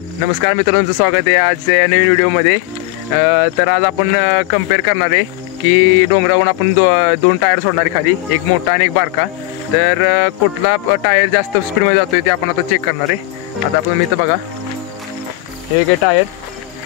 नमस्कार मित्रांनो, स्वागत आहे आज या नवीन व्हिडिओमध्ये। तर आज आपण कंपेअर करणार आहे की डोंगरावरून आपण दोन टायर सोडणार आहे खाली, एक मोठा आणि एक बारका। तर कुठला टायर जास्त स्पीडमध्ये जातोय ते आपण आता चेक करणार आहे। आता आपण इथं बघा, हे एक टायर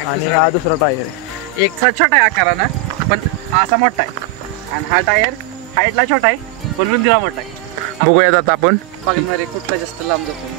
आणि हा दुसरा टायर आहे। एक छोटा आहे आकारानं पण असा मोठा आहे, आणि हा टायर हाईटला छोटा आहे पण रुंदीला मोठा आहे। बघूयात आता आपण बघणार आहे कुठला जास्त लांब जातो।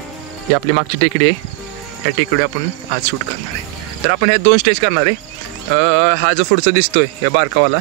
ही आपली मागची टेकडी आहे, या टेकडे आपण आज शूट करणार आहे। तर आपण हे दोन स्टेज करणार आहे। हा जो पुढचा दिसतोय या बारकावाला,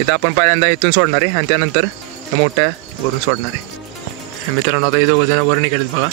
इथं आपण पहिल्यांदा इथून सोडणार आहे आणि त्यानंतर मोठ्या वरून सोडणार आहे। मित्रांनो, आता हे दोघं जण वर निघालेत बघा,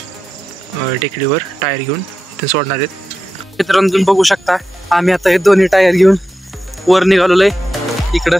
टेकडीवर टायर घेऊन इथून सोडणार आहेत। मित्रांनो तुम्ही बघू शकता, आम्ही आता हे दोन्ही टायर घेऊन वर निघालेलो आहे इकडं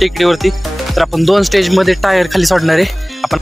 टेकडीवरती। तर आपण दोन स्टेजमध्ये टायर खाली सोडणार आहे। आपण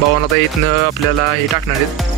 भावांना आता इथनं आपल्याला हे टाकणार आहेत।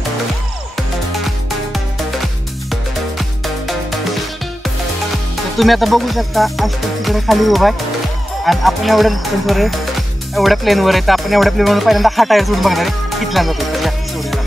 तुम्ही आता बघू शकता, तिकडे खाली उभा आहे आणि आपण एवढ्या डिस्टन्सवर आहे, एवढ्या प्लेनवर आहे। तर आपण एवढ्या प्लेनवर पहिल्यांदा हा टायर सोडून बघणार आहे कितला जातो। तर या सोडूया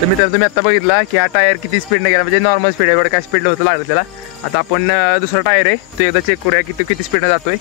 तर मित्रांनो, तुम्ही आता बघितला की हा टायर किती स्पीडने गेला, म्हणजे नॉर्मल स्पीड आहे, एवढं काय स्पीडला होतं लागलं त्याला। आता आपण दुसरा टायर आहे तो एकदा चेक करूया की तो किती स्पीडने जातोय।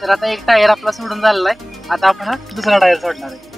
तर आता एक टायर आपला सोडून झालेला आहे, आता आपण हा दुसरा टायर सोडणार आहे।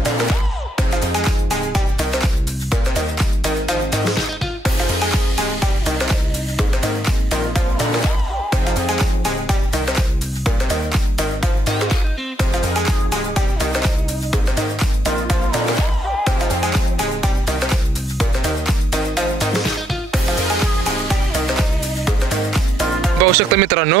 बघू शकता मित्रांनो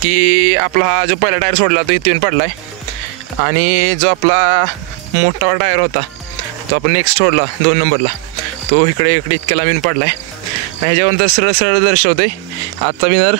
की आपला हा जो पहिला टायर सोडला तो इथून पडलाय, आणि जो आपला मोठा टायर होता तो आपण नेक्स्ट सोडला 2 नंबरला, तो इकडे इतक्या लांबून पडलाय। ह्याच्यावर तर सरळ सरळ दर्शवते आजचा विनर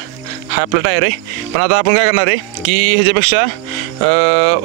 हा आपला टायर आहे। पण आता आपण काय करणार आहे की ह्याच्यापेक्षा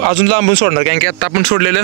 अजून लांबून सोडणार, कारण की आता आपण सोडलेलं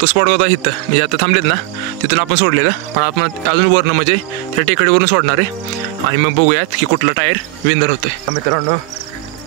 तो स्पॉट होता इथं, म्हणजे आता थांबलेत ना तिथून आपण सोडलेलं, पण आपण अजून वरनं म्हणजे त्या टेकडीवरून सोडणार आहे। आणि मग बघूयात की कुठला टायर विनर होतोय। मित्रांनो,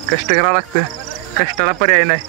कष्ट करावं लागतं, कष्टाला पर्याय नाही,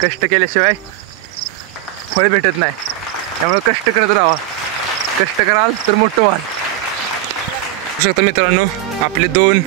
कष्ट केल्याशिवाय फळ भेटत नाही, त्यामुळे कष्ट करत राहा, कष्ट कराल तर मोठं व्हाल। बघू शकता मित्रांनो, आपले 2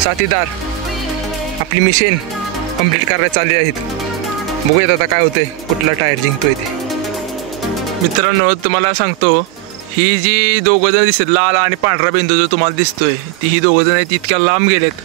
साथीदार आपली मिशन कंप्लीट करायला चालले आहेत। बघूयात आता काय होतंय, कुठला टायर जिंकतोय ते। मित्रांनो, तुम्हाला सांगतो, ही जी दोघं जण दिसतात, लाल आणि पांढरा बिंदू जो तुम्हाला दिसतोय, ती ही दोघं जण आहेत इतक्या लांब गेलेत,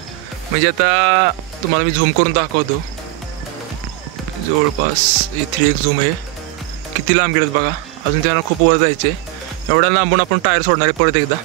म्हणजे आता तुम्हाला मी झूम करून दाखवतो। जवळपास इथे एक झूम आहे, किती लांब गेलेत बघा, अजून त्यांना खूप वर जायचे। एवढ्या लांबून आपण टायर सोडणार आहे परत एकदा,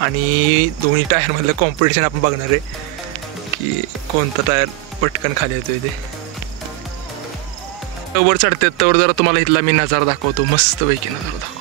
आणि दोन्ही टायरमधलं कॉम्पिटिशन आपण बघणार आहे की कोणता टायर पटकन खाली येतो। इथे वर चढतात तर जरा तुम्हाला इथला मी नजारा दाखवतो, मस्तपैकी नजारा दाखवतो।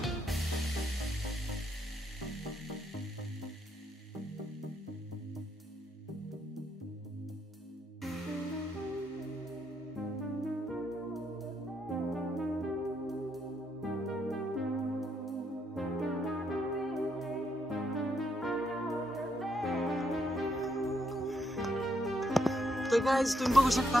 तर गाइस तुम्ही बघू शकता,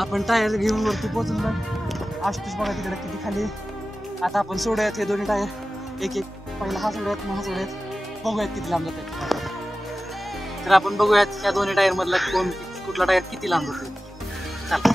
आपण टायर घेऊन वरती पोहोचलो। आशुतोष बघा तिकडे किती खाली। आता आपण सोडूयात हे दोन्ही टायर, एक एक पहिला हा सोडूयात, मग हा सोडूयात, बघूयात किती लांब जाते। तर आपण बघूयात या दोन्ही टायर मधला कुठला टायर किती लांब जातो। चला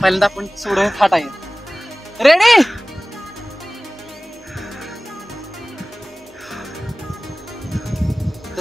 पहिल्यांदा आपण सोडूयात हा टायर। रेडी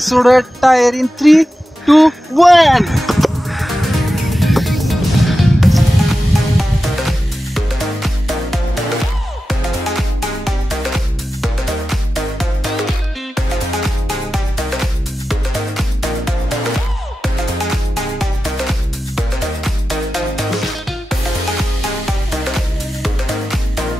तर सोडूया टायर इन 3, 2, 1.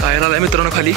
टायर आलाय मित्रांनो खाली.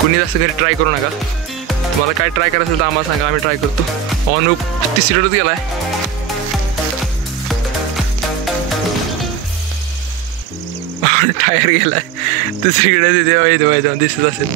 कुणी असं घरी ट्राय करू नका. तुम्हाला काय ट्राय करायचं असेल तर आम्हाला सांगा, आम्ही ट्राय करतो. ऑन 3rd गेलाय. टायर गेलाय 3कडे दिसत असेल.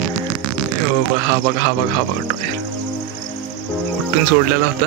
हो बघा, हा बघा टायर कुठून सोडलेला होता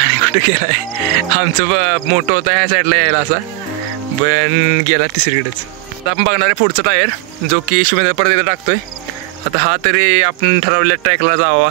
आणि कुठे गेलाय. आमचं मोठं होता ह्या साईडला यायला असा, पण गेला 3कडेच. आता आपण बघणार आहे पुढचा टायर, जो की शिवेंद्र परत एकदा टाकतोय. आता हा तरी आपण ठरवलेल्या ट्रॅकला जावा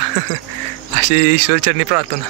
अशी ईश्वरचरणी प्रार्थना.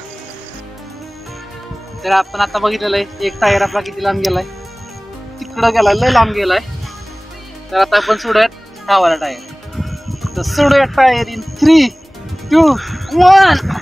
तर आपण आता बघितलेलं आहे एक टायर आपला किती लांब गेलाय, तिकडं गेलाय, लय लांब गेलाय. तर आता आपण सोडूयात हा टायर. तर सोडूया टायर इन 3, 2, 1.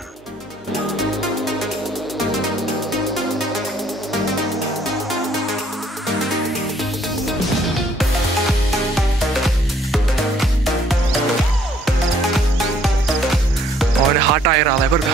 और हा टायर आलाय बरं का,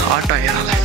हा टायर आलाय.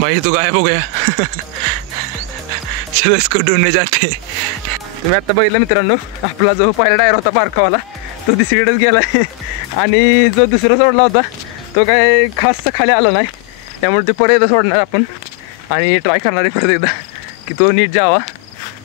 भाई तो गायब हो गया. चलो इसको ढूंढने जाते. तुम्ही आता बघितलं मित्रांनो, आपला जो पहिला टायर होता पारखावाला तो 3कडेच गेलाय आणि जो दुसरा सोडला होता तो काय खास खाली आला नाही. त्यामुळे ते परत एकदा सोडणार आपण आणि ट्राय करणार आहे परत एकदा की तो नीट जावा.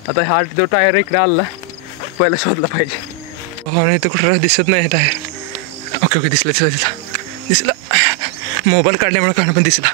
आता हा तो टायर इकडे आला, पहिला शोधला पाहिजे. हो नाही तर कुठं दिसत नाही टायर. ओके दिसला. मोबाईल काढल्यामुळे काढणं पण दिसला.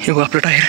हे बघ आपलं टायर.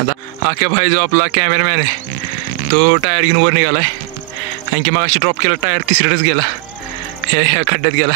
आता आख्या भाई जो आपला कॅमेरामॅन आहे तो टायर घेऊन वर निघाला आहे. आणखी मग अशी ड्रॉप केला टायर 3कडेच गेला, ह्या खड्ड्यात गेला,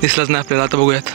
दिसलाच नाही आपल्याला. आता बघूयात.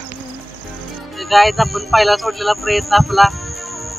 गायच आपण पहिला सोडलेला प्रयत्न आपला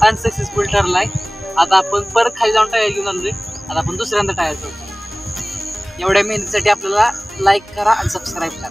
अनसक्सेसफुल ठरलाय. आता आपण परत खाली जाऊन टायर घेऊन आलोय. आता आपण दुसऱ्यांदा टायर सोडतो. एवढ्या मेहनतीसाठी आपल्याला लाईक करा आणि सबस्क्राईब करा.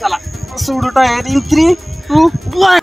चला सोडू टायर इन 3, 2, 1.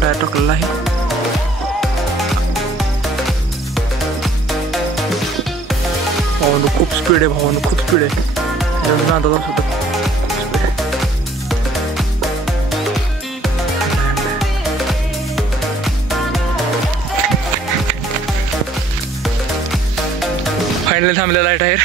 टायर टाकलेला आहे. भावानं खूप स्पीड आहे, खूप स्पीड आहे. नादात असतो खूप स्पीड आहे. फायनली थांबलेला आहे टायर.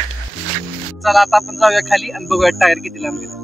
चला आता आपण जाऊया खाली आणि बघूया टायर किती लांब गेला.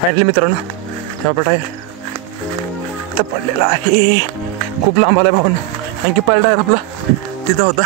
फायनली मित्रांनो हे आपला टायर तर पडलेला आहे, खूप लांब आला आहे भावानं. आणखी पहिला टायर आपला तिथं होता,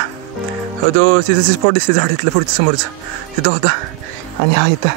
तो तिथं स्पॉट दिसते झाड इथलं पुढचं समोरचं तिथं होता. आणि हा इथं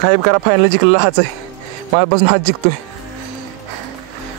काय करा फायनल जिंकलेला हाच आहे. माझ्यापासून हाच जिंकतोय.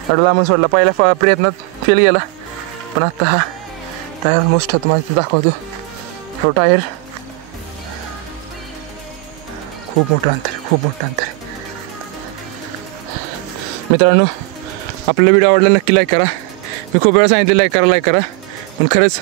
एवढा लांबून सोडला, पहिल्या प्रयत्नात फेल गेला, पण आता हा टायर ऑलमोस्ट तुम्हाला तिथं दाखवतो. तो टायर खूप मोठं अंतर आहे. मित्रांनो आपला व्हिडिओ आवडला नक्की लाईक करा. मी खूप वेळा सांगितलं लाईक करा, पण खरंच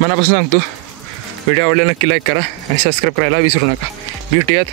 मनापासून सांगतो व्हिडिओ आवडला नक्की लाईक करा आणि सबस्क्राईब करायला विसरू नका. भेटूयात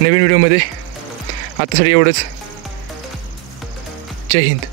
नवीन व्हिडिओमध्ये. आतासाठी एवढंच. जय हिंद.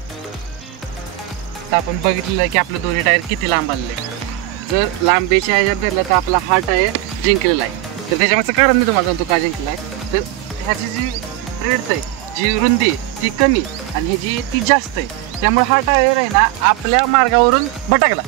तर आपण बघितलेलं आहे की आपले दोन्ही टायर किती लांब आलेले. जर लांबीच्या ह्याच्यात धरलं तर आपला हा टायर जिंकलेला आहे. तर त्याच्यामागचं कारण मी तुम्हाला सांगतो का जिंकलेला आहे. तर ह्याची जी ब्रेडथ आहे जी रुंदी आहे ती कमी आणि ह्याची ती जास्त आहे, त्यामुळे हा टायर आहे ना आपल्या मार्गावरून भटकला.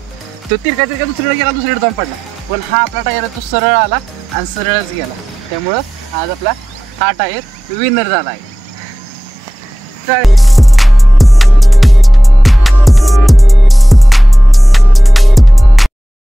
तो तिरका दुसरीकडे गेला, दुसरीकडे जाऊन पडला. पण हा आपला टायर तो सरळ आला आणि सरळच गेला. त्यामुळं आज आपला हा टायर विनर झाला आहे.